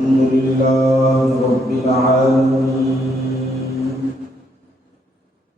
الحمد لله رب العالمين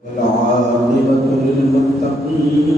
والعاقبة للمتقين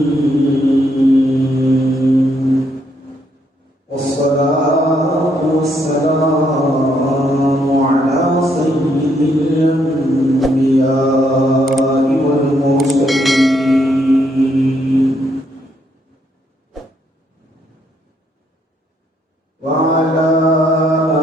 والصلاة والسلام على سيد الأنبياء والمرسلين وعلى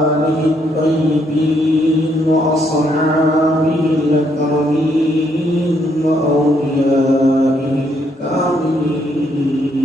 آله الطيبين وأصحابه الأكرمين وأوليائه الكاملين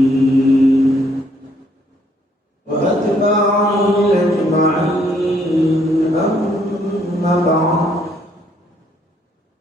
وأتباعه أجمعين. أما بعد،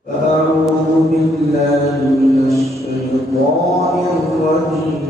فأعوذ بالله من الشيطان الرجيم.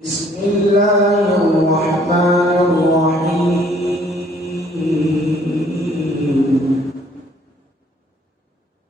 بسم الله الرحمن الرحيم.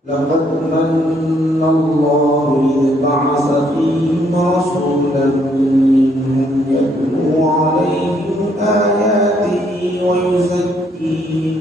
لقد من الله إذ بعث فيهم رسولا منهم يتلو عليهم آياته ويزكيهم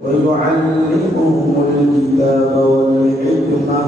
ويعلمهم الكتاب والحكمة.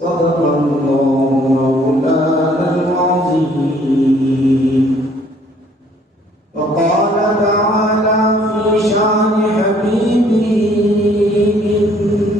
صدق الله مولانا العظيم. وقال تعالى في شان حبيبه: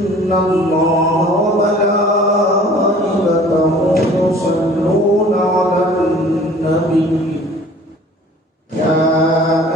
إن الله وملائكته يصلون على النبي يا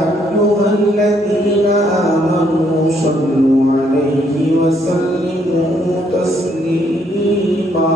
أيها الذين آمنوا صلوا عليه وسلموا تسليما.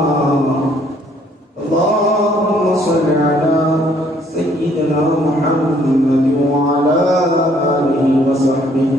اللهم صل على سيدنا محمد وعلى آله وصحبه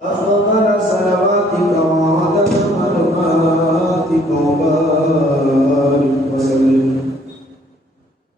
أفضل صلواتك وعدد معلوماتك وبارك وسلم.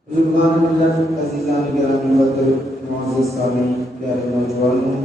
بزرگان ملت، عزیزان گرامی قدر، معزز سامعین، پیارے نوجوانوں،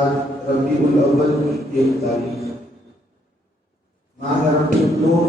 آج ربیع الاول کی 1 تاریخ ماہ ربیع النور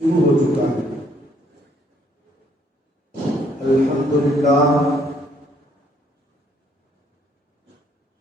شروع ہو چکا ہے. الحمدللہ،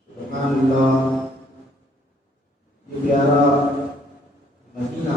سبحان اللہ، یہ پیارا مہینہ،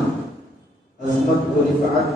عظمت و رفعت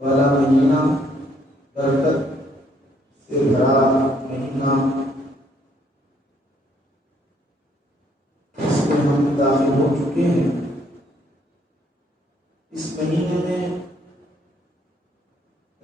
والا مہینہ، برکت سے بھرا مہینہ، اس میں ہم داخل ہو چکے ہیں. اس مہینے میں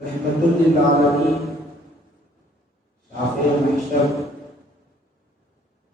رحمت للعالمین، شافع محشر،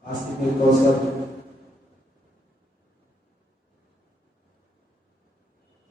قاسم کوثر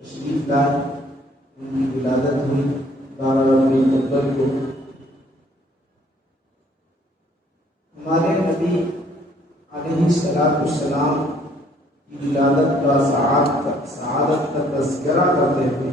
تشریف لائے. ان کی ولادت ہوئی 12 ربیع الاول کو. ہمارے نبی علیہ السلام کی ولادت کا سعادت کا تذکرہ کرتے ہوئے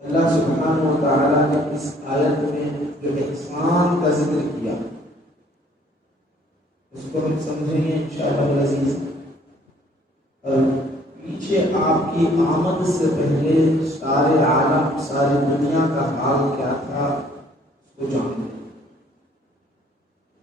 اللہ سبحانہ و تعالیٰ نے اس آیت میں جو احسان کا ذکر کیا اس کو ہم سمجھیں گے انشاءاللہ العزیز. اور پیچھے آپ کی آمد سے پہلے سارے عالم، ساری دنیا کا حال کیا تھا اس کو جانتے ہیں.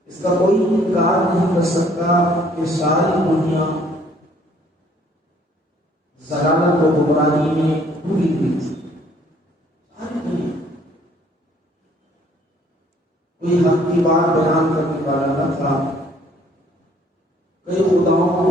اس کا کوئی انکار نہیں کر سکتا کہ ساری دنیا ضلالت و گمراہی میں ڈوبی ہوئی تھی. ساری دنیا کوئی حق کی بات بیان کرنے والا نہ تھا. کئی خداؤں کو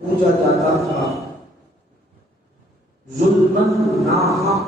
پوجا جاتا تھا. ظلمن ناحق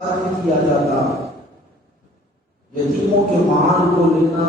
قتل کیا جاتا. یتیموں کے مال کو لینا،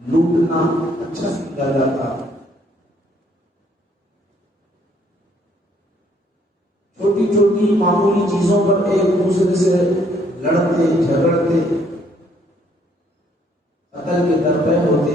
لوٹنا اچھا سمجھا جاتا. چھوٹی چھوٹی معمولی چیزوں پر ایک دوسرے سے لڑتے، جھگڑتے، قتل کے درپے ہوتے.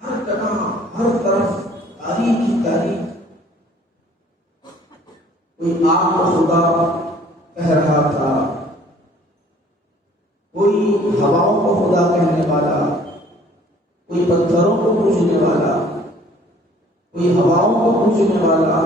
ہر جگہ، ہر طرف تاریخ ہی تاریخ. کوئی آگ کو خدا کہہ رہا تھا، کوئی ہواؤں کو خدا کہنے والا، کوئی پتھروں کو پوجنے والا، کوئی ہواؤں کو پوجنے والا،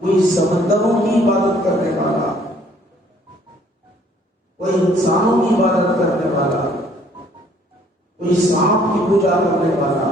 کوئی سمندروں کی عبادت کرنے والا، کوئی انسانوں کی عبادت کرنے والا، کوئی سانپ کی پوجا کرنے والا.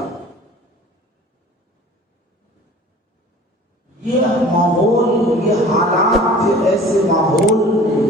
یہ ماحول، یہ حالات تھے. ایسے ماحول میں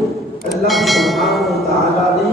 اللہ سبحانہ و تعالیٰ نے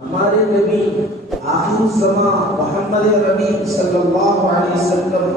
ہمارے نبی آخر الزمان محمد ربی صلی اللہ علیہ وسلم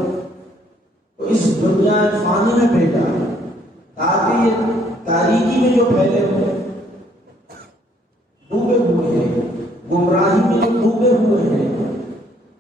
کو اس دنیا فانی میں بھیجا تاکہ یہ تاریکی میں جو پھیلے ہوئے ڈوبے ہوئے ہیں، گمراہی میں جو ڈوبے ہوئے ہیں،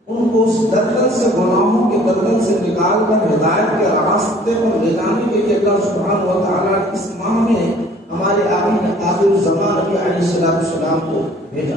ان کو اس دلدل سے، گناہوں کے دلدل سے نکال کر ہدایت کے راستے پر لے جانے کے لیے اللہ سبحانہ و تعالیٰ نے اس ماہ میں ہمارے آخر الزمان نبی علیہ السلام کو بھیجا.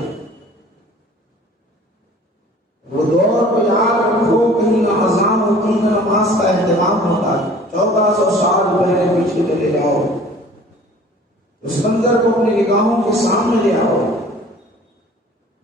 وہ دور کو یاد رکھو، کہیں نہ اذان ہوتی نہ نماز کا اہتمام ہوتا. 1400 سال پہلے پیچھے چلے جاؤ، اس منظر کو اپنی نگاہوں کے سامنے لے آؤ،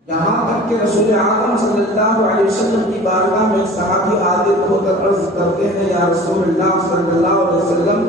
یہاں تک کہ رسول اعظم صلی اللہ علیہ وسلم کی بارگاہ میں صحابی حاضر ہو کر عرض کرتے ہیں، یا رسول اللہ صلی اللہ علیہ وسلم،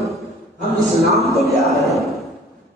ہم اسلام تو لے آئے،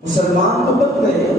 مسلمان تو بن گئے،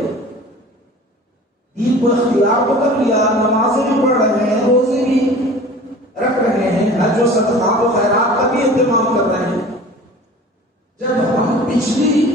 دین کو اختیار تو کر لیا، نمازیں بھی پڑھ رہے ہیں، روزے بھی رکھ رہے ہیں، حج و صدقات و خیرات کا بھی اہتمام کر رہے ہیں. جب ہم پچھلی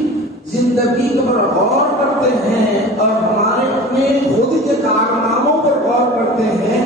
زندگی پر غور کرتے ہیں اور ہمارے اپنے خود کے کارناموں پر غور کرتے ہیں،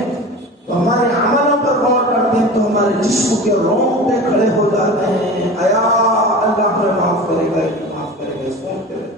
تو ہمارے عملوں پر غور کرتے ہیں، تو ہمارے جسم کے رونگٹے کھڑے ہو جاتے ہیں. ایا اللہ ہمیں معاف کرے گا، معاف کرے گا، سوچتے رہتے ہیں.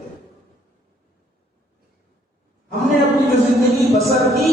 ہم نے اپنی جو زندگی بسر کی،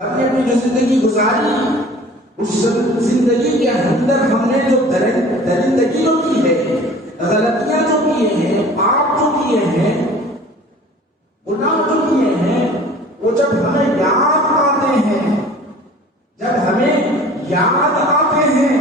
ہم نے اپنی جو زندگی گزاری، اس زندگی کے اندر ہم نے جو درندگی جو کی ہے، غلطیاں جو کیے ہیں، پاپ جو کیے ہیں، گناہ جو کیے ہیں، وہ جب ہمیں یاد آتے ہیں، جب ہمیں یاد آتے ہیں،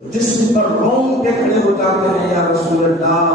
جسم پر رونگٹے کھڑے ہو جاتے ہیں. یا رسول اللہ،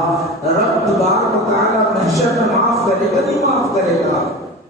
رب تبارک و تعالیٰ محشر میں معاف کرے گا نہیں معاف کرے گا،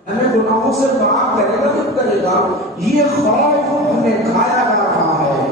ہمیں گناہوں سے پاک کرے گا نہیں کرے گا. یہ خوف ہمیں کھایا جا رہا ہے،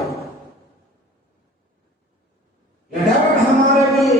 یہ ڈر ہمارے لیے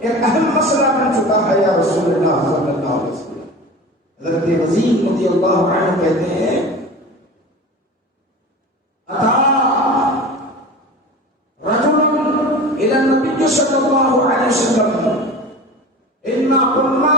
ایک اہم مسئلہ بن چکا ہے. یا رسول اللہ صلی اللہ علیہ وسلم، حضرت وزیر رضی اللہ عنہ کہتے ہیں، إلى النبي صلى الله عليه وسلم إنا كنا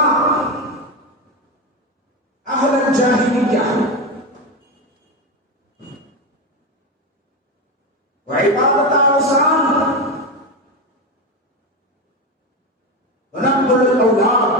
أهل الجاهلية وعبادة الأوثان ونقتل الأولاد.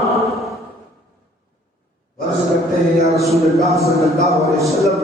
عرض کرتے ہیں، یا رسول اللہ صلی اللہ علیہ وسلم،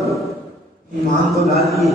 ایمان تو لالیے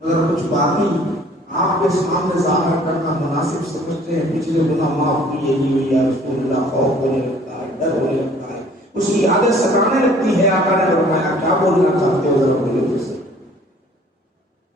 مگر کچھ باتیں آپ کے سامنے ظاہر کرنا مناسب سمجھتے ہیں. پچھلے گناہ معاف کیے نہیں ہوئی. یا رسول اللہ، خوف ہونے لگتا ہے، ڈر ہونے لگتا ہے، اس کی عادت ستانے لگتی ہے. آقا نے فرمایا، کیا بولنا چاہتے ہو ذرا بولے. سے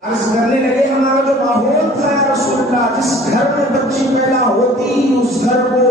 عرض کرنے لگے، ہمارا جو ماحول تھا یا رسول اللہ، جس گھر میں بچی پیدا ہوتی، اس گھر کو،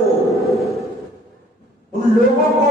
ان لوگوں کو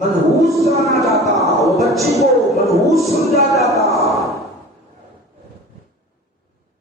منحوس سمجھا جاتا، وہ بچی کو منحوس سمجھا جاتا.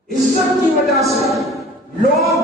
عزت کی وجہ سے لوگ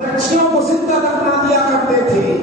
بچیوں کو زندہ دفنا دیا کرتے تھے.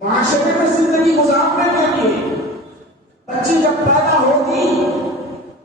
معاشرے میں زندگی گزارنے کے لیے بچی جب پیدا ہوتی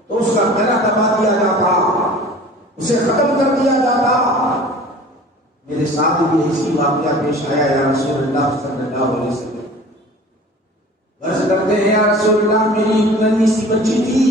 تو اس کا گلا دبا دیا جاتا، اسے ختم کر دیا جاتا. میرے ساتھ بھی ایسی واقعہ پیش آیا یا رسول اللہ صلی اللہ علیہ وسلم. عرض کرتے ہیں، یا رسول اللہ، میری ایک ننھی سی بچی تھی،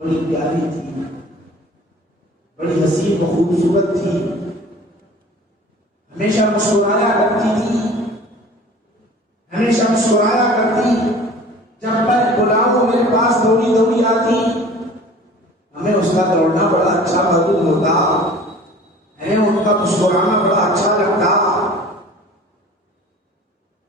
بڑی پیاری تھی، بڑی حسین و خوبصورت تھی، ہمیشہ مسکرایا کرتی تھی، ہمیشہ مسکرایا کرتی. جب میں بلاؤں میرے پاس دوڑی دوڑی آتی، ہمیں اس کا دوڑنا بڑا اچھا معلوم ہوتا، ہمیں ان کا مسکرانا بڑا اچھا لگتا.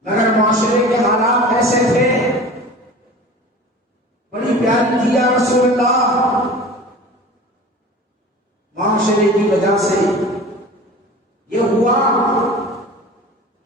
مگر معاشرے کے حالات ایسے تھے. بڑی پیاری تھی یا رسول اللہ، معاشرے کی وجہ سے یہ ہوا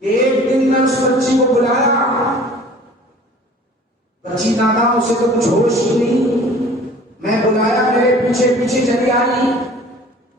کہ ایک دن میں اس بچی کو بلایا. بچی نادان، اسے تو کچھ ہوش ہی نہیں. میں بلایا، میرے پیچھے پیچھے چلی آئی،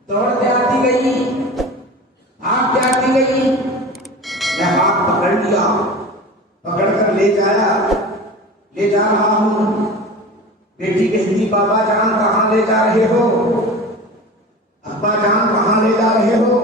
دوڑتے آتی گئی، بھاگتے آتی گئی، میں ہاتھ پکڑ لیا، پکڑ کر لے جا رہا ہوں۔ بیٹی کہتی بابا جان کہاں لے جا رہے ہو، ابا جان کہاں لے جا رہے ہو؟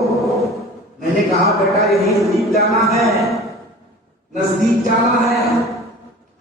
میں نے کہا بیٹا یہی نزدیک جانا ہے، نزدیک جانا ہے۔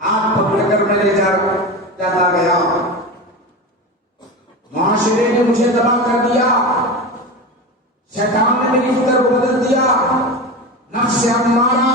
ہاتھ پکڑ کر میں لے جاتا گیا۔ معاشرے نے مجھے تباہ کر دیا، شیطان نے میری فکر کو بدل دیا، نفس امارہ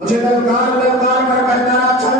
مجھے للکار کر کہتا چل،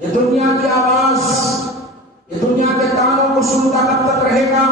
یہ دنیا کی آواز، یہ دنیا کے تانوں کو سنتا کب تک رہے گا؟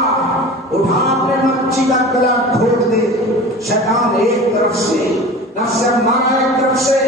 اٹھا اپنے مچھی کا گلا گھونٹ دے۔ شیطان ایک طرف سے، نفس امارہ ایک طرف سے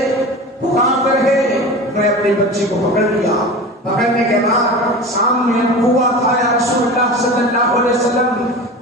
پکارتے رہے۔ میں اپنے بچے کو پکڑ لیا، پکڑنے کے بعد سامنے کنواں تھا، یا رسول اللہ صلی اللہ علیہ وسلم،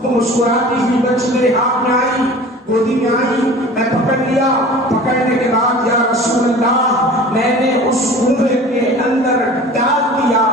وہ مسکراتی ہوئی بچی میرے ہاتھ میں آئی، گودی میں آئی، میں پکڑ لیا۔ پکڑنے کے بعد یا رسول اللہ میں نے اس کنویں کے اندر ڈال دیا۔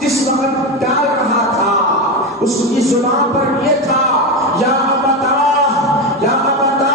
جس وقت ڈال رہا تھا اس کی زبان پر یہ تھا، یا ابتا، یا ابتا،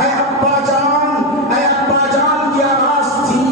اے ابا جان کی آواز تھی۔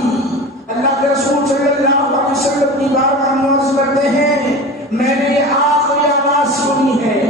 اللہ کے رسول صلی اللہ علیہ وسلم کی بارگاہ میں عرض کرتے ہیں میں نے یہ آخری آواز سنی ہے،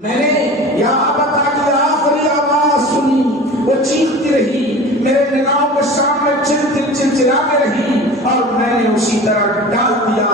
میں نے یا ابتا کی آخری آواز سنی۔ وہ چیختی رہی، میرے نگاہوں کے سامنے چلچلانے رہی، اور میں نے اسی طرح ڈال دیا۔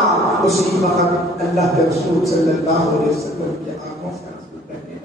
اسی وقت اللہ کے رسول صلی اللہ علیہ وسلم کی آنکھوں سے آنسو بہنے لگے۔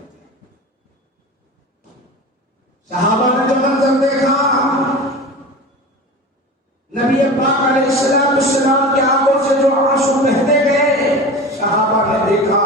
صحابہ نے جو منظر دیکھا، نبی پاک علیہ السلام کی آنکھوں سے جو آنسو بہتے گئے، صحابہ نے دیکھا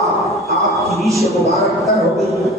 آپ کی ریش مبارک تر ہو گئی،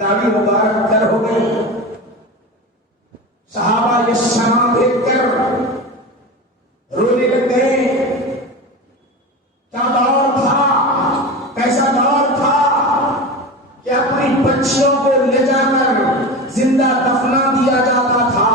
داڑھی مبارک تر ہو گئی۔ صحابہ یہ سما دیکھ کر رونے لگ گئے۔ کیا دور تھا، کیسا دور تھا کہ اپنی بچیوں کو لے جا کر زندہ دفنا دیا جاتا تھا،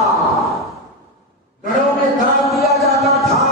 گھروں میں ڈال دیا جاتا تھا،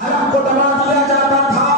حرم کو دبا دیا جاتا تھا۔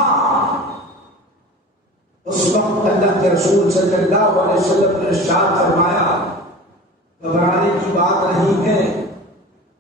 اس وقت اللہ کے رسول صلی اللہ علیہ وسلم نے ارشاد فرمایا گھبرانے کی بات نہیں ہے،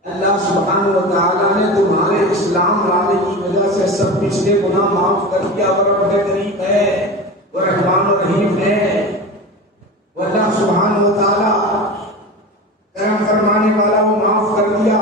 اللہ سبحانہ و تعالیٰ نے تمہارے اسلام لانے کی وجہ سے سب پچھلے گناہ معاف کر دیا۔ وہ رب کریم ہے، وہ رحمان و رحیم ہے، وہ اللہ سبحانہ و تعالیٰ کرم فرمانے والا، وہ معاف کر دیا۔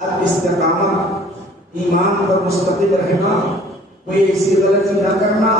اب استقامت، ایمان پر مستقل رہنا، کوئی ایسی غلطی نہ کرنا۔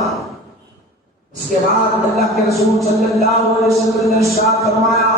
اس کے بعد اللہ کے رسول صلی اللہ علیہ وسلم نے ارشاد فرمایا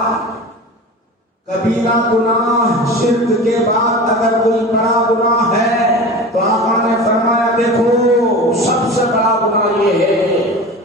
کبیرہ گناہ شرک کے بعد اگر کوئی بڑا گناہ ہے تو آقا نے فرمایا دیکھو سب سے بڑا گناہ یہ ہے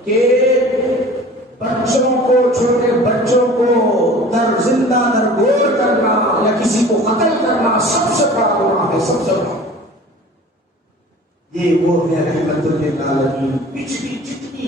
کہ بچوں کو، چھوٹے بچوں کو زندہ درگور کرنا یا کسی کو قتل کرنا سب سے بڑا گناہ ہے، سب سے بڑا۔ یہ وہ ہے رحمت للعالمین، پچھلی جتنی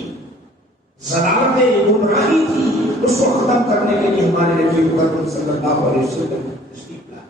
ضلالتیں گمراہی تھی اس کو ختم کرنے کے لیے ہمارے نبی محمد صلی اللہ علیہ وسلم نے تشریف لائی،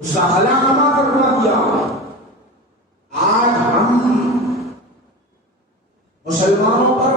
اس کا ہلاکما کروا دیا۔ آج ہم مسلمانوں پر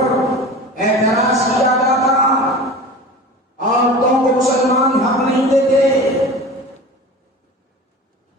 اعتراض کیا جاتا، عورتوں کو مسلمان حق نہیں دیتے،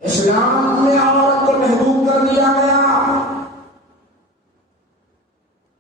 اسلام میں عورت کو محدود کر دیا گیا۔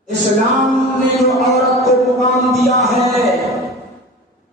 اسلام نے جو عورت کو مقام دیا ہے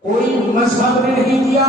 کوئی مذہب نے نہیں دیا،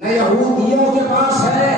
نہ یہودیوں کے پاس ہے،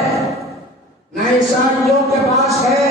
نہ عیسائیوں کے پاس ہے،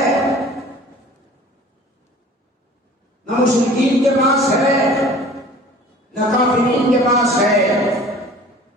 نہ مشرکین کے پاس ہے، نہ کافرین کے پاس ہے۔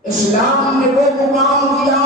اسلام نے وہ مقام دیا،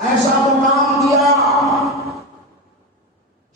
ایسا مقام دیا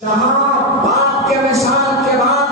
جہاں باپ کے وصال کے بعد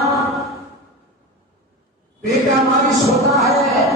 بیٹا وارث ہوتا ہے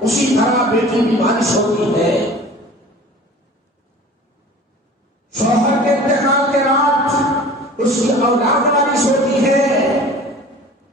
اسی طرح بیٹی بھی وارث ہوتی ہے۔ شوہر کے انتقال کے رات اس کی اولاد وارث ہوتی ہے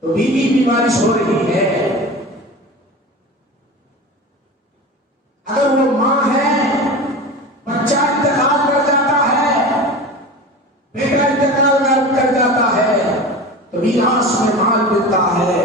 تو بیوی بھی وارث ہو رہی ہے۔ اگر وہ ماں ہے، بچہ میراث میں مال ملتا ہے،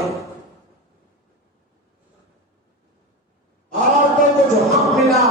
عورتوں کو جو حق ملا،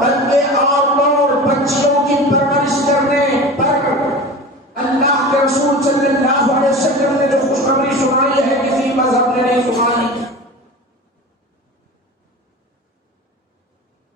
بلکہ عورتوں اور بچیوں کی پرورش کرنے پر اللہ کے رسول صلی اللہ علیہ وسلم نے جو خوشخبری سنائی ہے کسی مذہب نے نہیں سنائی۔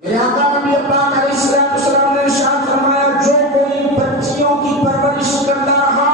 میرے آقا نبی پاک علیہ السلام نے ارشاد فرمایا جو کوئی بچیوں کی پرورش کرتا رہا،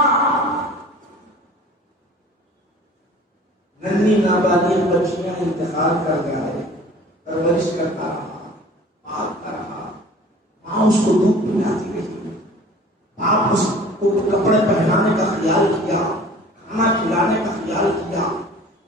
ننھی نابالغ بچیاں انتقال کر گئے، پرورش کرتا رہا، پالتا رہا، ماں اس کو دودھ پلاتی رہی، باپ اس کو کپڑے پہنانے کا خیال کیا، کھانا کھلانے کا خیال کیا،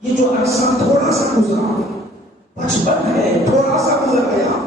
یہ جو عرصہ تھوڑا سا گزرا، بچپن ہے تھوڑا سا گزر گیا،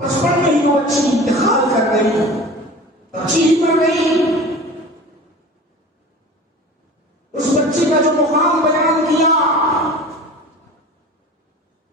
بچپن میں ہی وہ بچی انتقال کر گئی، بچی ہی مر گئی، اس بچی کا جو مقام بیان کیا،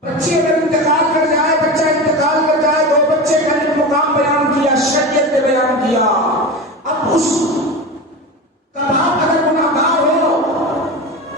بچے اگر انتقال کر جائے، بچہ انتقال کر جائے تو بچے کا جو مقام بیان کیا شریعت نے بیان کیا۔ اب اس کا باپ اگر گناہگار ہو،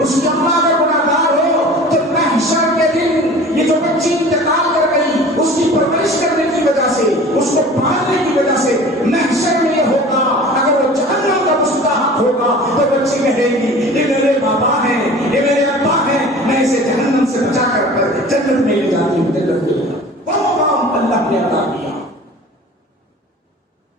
اس کی اماں اگر گناہگار ہو، تو محشر کے دن یہ جو بچی انتقال کر گئی اس کی پرورش کرنے کی وجہ سے، اس کو پالنے کی وجہ سے محشر میں یہ ہوگا، اگر وہ جہنم کا مستحق ہوگا تو بچی کہے گی یہ میرے بابا ہیں، یہ میرے ابا ہیں، میں اسے جہنم سے بچا کر جنت میں لے جاتی ہوں، جنت میں لے جاتی ہوں۔ وہ کام اللہ نے عطا کیا۔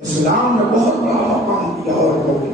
اسلام نے بہت بڑا مقام دیا عورتوں کو،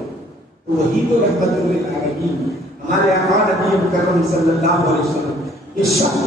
تو وہی تو رحمت للعالمین ہمارے آقا نبی مکرم صلی اللہ علیہ وسلم یہ شخص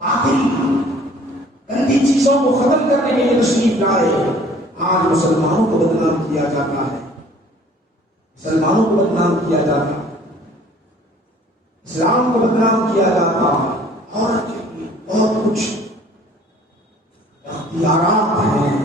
باطل گندی چیزوں کو ختم کرنے کے لیے تشریف لائے۔ آج مسلمانوں کو بدنام کیا جاتا ہے، مسلمانوں کو بدنام کیا جاتا ہے، اسلام کو بدنام کیا جاتا ہے۔ عورت کے لیے بہت کچھ اختیارات ہیں،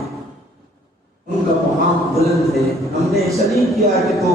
ان کا مقام بلند ہے۔ ہم نے ایسا نہیں کیا کہ تو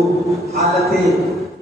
حالت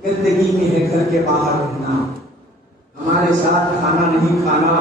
گندگی میں ہے گھر کے باہر رہنا، ہمارے ساتھ کھانا نہیں کھانا،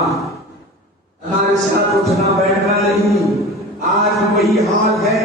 ہمارے ساتھ اٹھنا بیٹھنا نہیں۔ آج وہی حال ہے،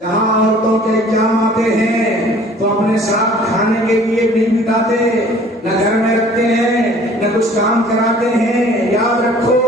جہاں عورتوں کے ایگزام آتے ہیں تو اپنے ساتھ کھانے کے لیے نہیں بتاتے، نہ گھر میں رکھتے ہیں، نہ کچھ کام کراتے ہیں۔ یاد رکھو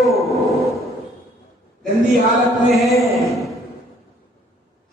گندی حالت میں ہے،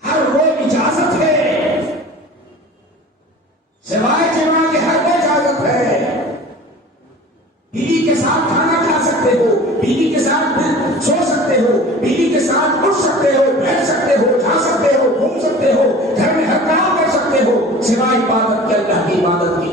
ہر روز اجازت ہے، سوائے جماع کے ہر روز اجازت ہے۔ بیوی کے ساتھ کھانا کھا سکتے ہو، بیوی کے ساتھ سو سکتے ہو، بیوی کے ساتھ اٹھ سکتے ہو، بیٹھ سکتے ہو، جا سکتے ہو، گھوم سکتے ہو، گھر میں ہر کام کر سکتے ہو، سوائے عبادت کے، اللہ کی عبادت کی،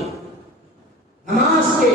نماز کے۔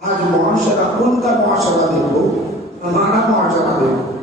آج معاشرہ، ان کا معاشرہ دیکھو، ہمارا معاشرہ دیکھو،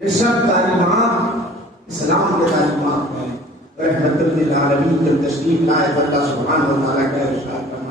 یہ سب تعلیمات اسلام کے تعلیمات ہیں۔ رحمت للعالمین جب تشریف لائے اللہ سبحانہ و تعالیٰ کا ارشاد فرمایا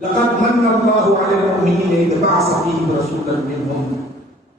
لقد من اللہ علی المؤمنین اذ بعث فیہم رسولا منہم،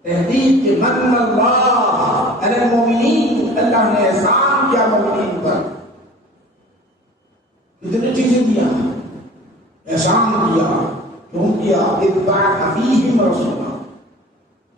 تحقیق کہ من اللہ علی المؤمنین، اللہ نے احسان کیا مومنین پر، کتنی چیزیں دیا، احسان کیا، کیوں کیا؟ اذ بعث فیہم رسولا،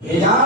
بھیجا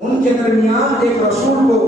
ان کے درمیان ایک رسول کو،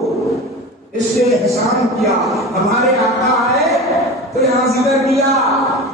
اس سے احسان کیا۔ ہمارے آقا آئے تو یہاں ذکر کیا،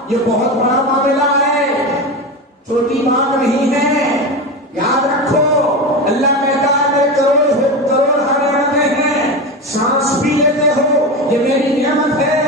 یہ بہت بڑا معاملہ ہے، چھوٹی بات نہیں ہے۔ یاد رکھو اللہ کہتا ہے میرے کروڑ نعمتیں ہیں، سانس بھی لیتے ہو یہ میری نعمت ہے،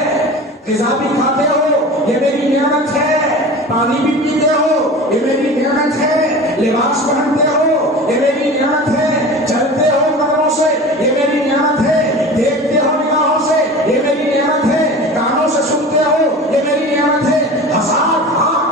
غذا بھی کھاتے ہو یہ میری نعمت ہے، پانی بھی پیتے ہو یہ میری نعمت ہے، لباس پہنتے ہو یہ میری نعمت ہے، چلتے ہو قدموں سے یہ میری نعمت ہے، دیکھتے ہو نگاہوں سے یہ میری نعمت ہے، کانوں سے سنتے ہو یہ میری نعمت ہے۔ 1000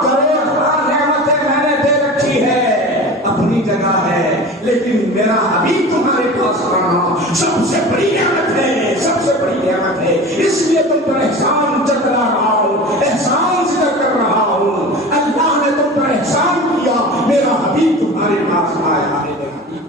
کروڑ نعمتیں میں نے دے رکھی ہے، اپنی جگہ ہے، لیکن میرا حبیب تمہارے پاس آنا سب سے بڑی نعمت ہے، سب سے بڑی نعمت ہے، اس لیے تم پر احسان جتلا رہا ہوں، احسان ذکر کر رہا ہوں۔ اللہ نے تم پر احسان کیا، میرا حبیب تمہارے پاس آیا ہے، میرا حبیب۔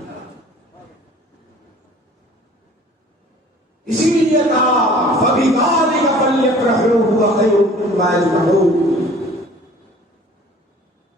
اسی لیے کہا فَبِذَلِكَ فَلْيَفْرَحُوا هُوَ خَيْرٌ مِّمَّا يَجْمَعُونَ۔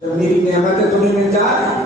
جب میری نعمتیں تمہیں مل جائے،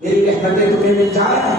میری رحمتیں تمہیں مل جائے،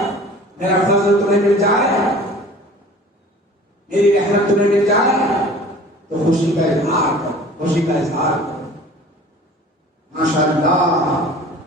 میرا فضل تمہیں مل جائے، میری رحمت تمہیں مل جائے تو خوشی کا اظہار کرو، خوشی کا اظہار کرو۔ ماشاءاللہ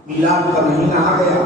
میلاد کا مہینہ آ گیا،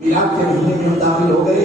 میلاد کے مہینے میں ہم داخل ہو گئے۔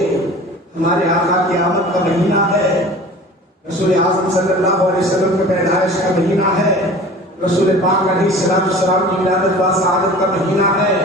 ہمارے آقا کی آمد کا مہینہ ہے، رسول اعظم صلی اللہ علیہ وسلم کے پیدائش کا مہینہ ہے، رسول پاک علیہ السلام کی ولادت و سعادت کا مہینہ ہے۔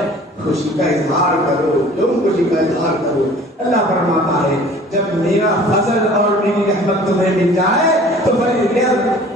خوشی کا اظہار کرو، تم خوشی کا اظہار کرو۔ اللہ فرماتا ہے جب میرا فضل اور میری رحمت تمہیں مل جائے تو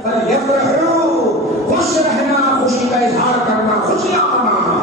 فَلْيَفْرَحُوا، خوش رہنا، خوشی کا اظہار کرنا، خوشیاں منانا۔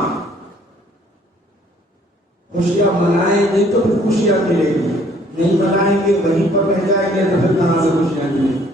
خوشیاں منائیں گے تو پھر خوشیاں ملیں گی، نہیں منائیں گے وہیں پر رہ جائیں گے تو پھر کہاں سے خوشیاں ملیں گی؟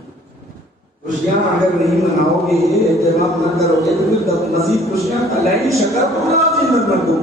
خوشیاں اگر نہیں مناؤ گے، اہتمام نہ کرو گے تو پھر مزید خوشیاں اللہ شکر کو لازم رکھو۔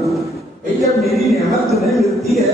جب میری نعمت تمہیں ملتی ہے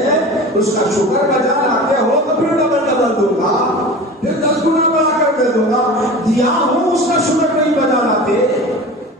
اس کا شکر بجا لاتے ہو تو پھر ڈبل دوں گا، پھر 10 گنا بڑھا کر دے دوں گا۔ دیا ہو اس کا شکر نہیں بجا لاتے،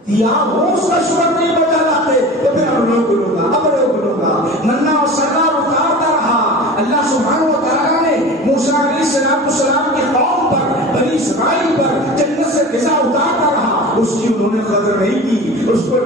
دیا ہو اس کا شکر نہیں بجا لاتے تو پھر اب روک لوں گا، اب روک لوں گا۔ منا اور سلا اتارتا رہا اللہ سبحانہ و تعالیٰ نے موسیٰ علیہ السلام کی قوم پر، بنی اسرائیل پر جنت سے غذا اتارتا رہا، اس کی انہوں نے قدر نہیں کی، اس پر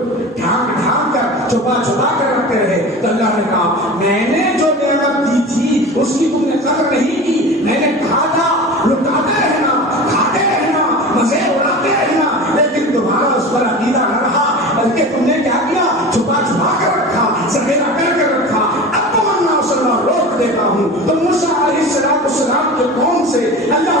ڈھانک ڈھانک کر چھپا چھپا کر رکھتے رہے۔ تو اللہ نے کہا میں نے جو نعمت دی تھی اس کی تم نے قدر نہیں کی، میں نے کہا تھا لٹاتے رہنا، کھاتے رہنا، مزے اڑاتے رہنا، لیکن تمہارا اس پر عقیدہ نہ رہا، بلکہ تم نے کیا کیا؟ چھپا چھپا کر رکھا، ذخیرہ کر کے رکھا۔ اب تو منا وسلویٰ روک دیتا ہوں۔ تو موسیٰ علیہ السلام کے قوم سے اللہ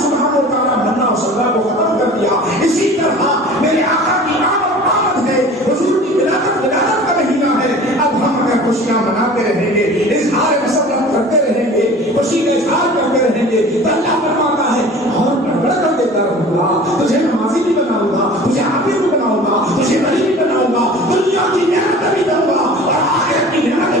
سبحانہ و تعالیٰ منا وسلویٰ کو ختم کر دیا۔ اسی طرح میرے آقا کی آمد ہے، حضور کی ولادت کا مہینہ ہے۔ اب ہم اگر خوشیاں مناتے رہیں گے، اظہار مسرت کرتے رہیں گے، خوشی کا اظہار کرتے رہیں گے تو اللہ فرماتا ہے اور بڑھ کر دیتا رہوں گا، تجھے نمازی بھی بناؤں گا، تجھے عابد بھی بناؤں گا، تجھے ولی بھی بناؤں گا، دنیا کی نعمت بھی دوں گا اور آخرت کی نعمت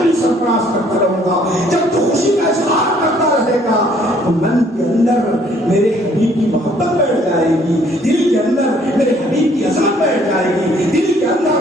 بھی سرفراز کرتا رہوں گا۔ جب تو خوشی کا اظہار کرتا رہے گا تو من کے اندر میرے حبیب کی محبت بیٹھ جائے گی، دل کے اندر میرے حبیب کی عظمت بیٹھ جائے گی، دل کے اندر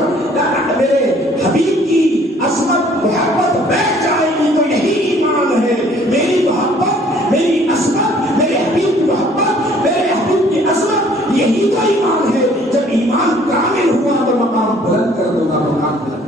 میرے حبیب کی عظمت محبت بیٹھ جائے گی۔ تو یہی ایمان ہے، میری محبت، میری عظمت، میرے حبیب کی محبت، میرے حبیب کی عظمت، یہی تو ایمان ہے۔ جب ایمان کامل ہوا تو مقام بلند کر دوں گا، مقام بلند۔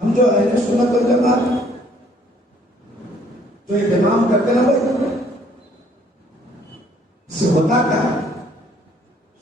ہم جو اہل سنت والجماعت جو اہتمام کرتے نا بھائی، اس سے ہوتا کیا؟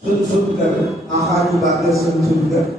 سن سن کر آقا کی باتیں سن سن کر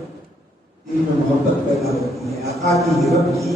دل میں محبت پیدا ہوتی ہے، آقا کی رب کی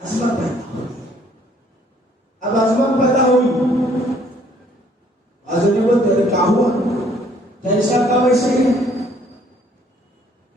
عظمت پیدا ہوتی ہے۔ اب عظمت پیدا ہوئی، حضرت بولتے کیا ہوا؟ جیسا تھا ویسے ہی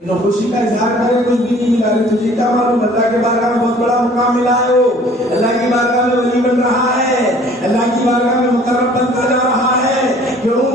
انہوں خوشی کا اظہار کرے، کچھ بھی نہیں ملا رہے، تجھے کیا معلوم؟ اللہ کے بارگاہ میں بہت بڑا مقام ملا ہے، وہ اللہ کی بارگاہ میں ولی بن رہا ہے، اللہ کی بارگاہ میں مقرب بنتا جا رہا ہے۔ کیوں؟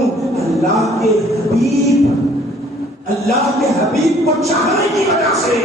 اللہ کے حبیب کو چاہنے کی وجہ سے،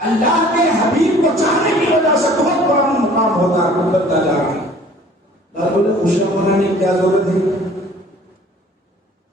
اللہ کے حبیب کو چاہنے کی وجہ سے بہت بڑا مقام ہوتا ہے، بنتا جا رہا ہے۔ اللہ بولے خوشیاں منانے کی کیا ضرورت ہے؟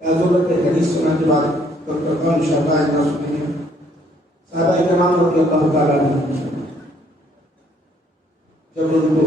کیا ضرورت ہے؟ حدیث سنا کے بعد انشاءاللہ اتنا سنیں گے۔ صحابہ کرام رضی اللہ تعالیٰ عنہ جب ان کو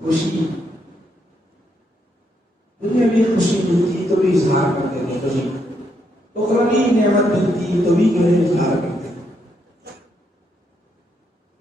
خوشی دنیا بھی خوشی ملتی تو بھی اظہار کرتے ہیں خوشی، اخروی نعمت ملتی تو بھی اظہار کرتے ہیں۔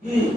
یہ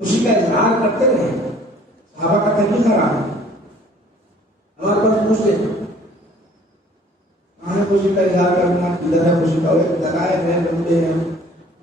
خوشی کا اظہار کرتے رہے، صحابہ کا طریقہ رہا۔ ہمارے پاس پوچھ لیں کہاں خوشی کا اظہار کرنا، ادھر ہے خوشی کا، دکائے ہیں بندے ہیں،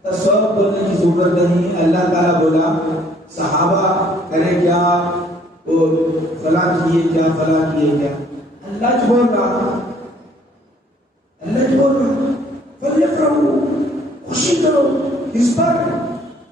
تو سب بولنے کی ضرورت نہیں۔ اللہ تعالیٰ بولا صحابہ کریں کیا، وہ فلاں کیے کیا، فلاں کیے کیا، اللہ جو بول رہا، اللہ جو بول رہا فَلْيَفْرَحُوا، خوشی کرو اس پر،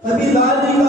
فَبِذَلِكَ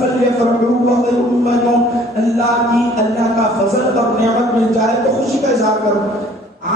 فَلْيَفْرَحُوا وَهُوَ خَيْرٌ مِّمَّا يَجْمَعُونَ۔ اللہ کا فضل اور نعمت مل جائے تو خوشی کا اظہار کرو۔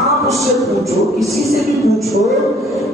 آپ اس سے پوچھو، کسی سے بھی پوچھو،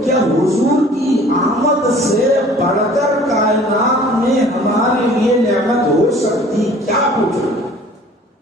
کیا حضور کی آمد سے بڑھ کر کائنات میں ہمارے لیے نعمت ہو سکتی؟ کیا پوچھو؟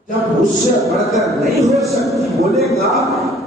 جب اس سے بڑھ کر نہیں ہو سکتی بولے گا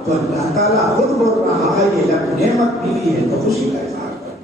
تو اللہ تعالیٰ خود بول رہا ہے کہ جب نعمت ملی ہے تو خوشی کا اظہار کرو۔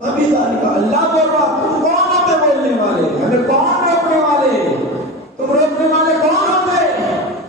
ابھی اللہ بول رہا، تم کون ہوتے بولنے والے؟ ہمیں کون روکنے والے؟ تم روکنے والے کون ہوتے؟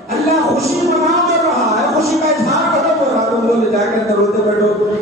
اللہ خوشی منا کر رہا ہے، خوشی کا اظہار ختم ہو رہا، تم بولے جا کے اندر روتے بیٹھو،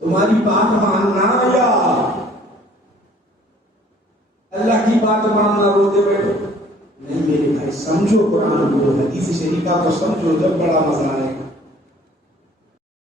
تمہاری بات ماننا یا اللہ کی بات ماننا روتے بیٹھو؟ نہیں میرے بھائی، سمجھو قرآن کو، حدیث شریفہ کو سمجھو، جب بڑا مزہ آئے گا۔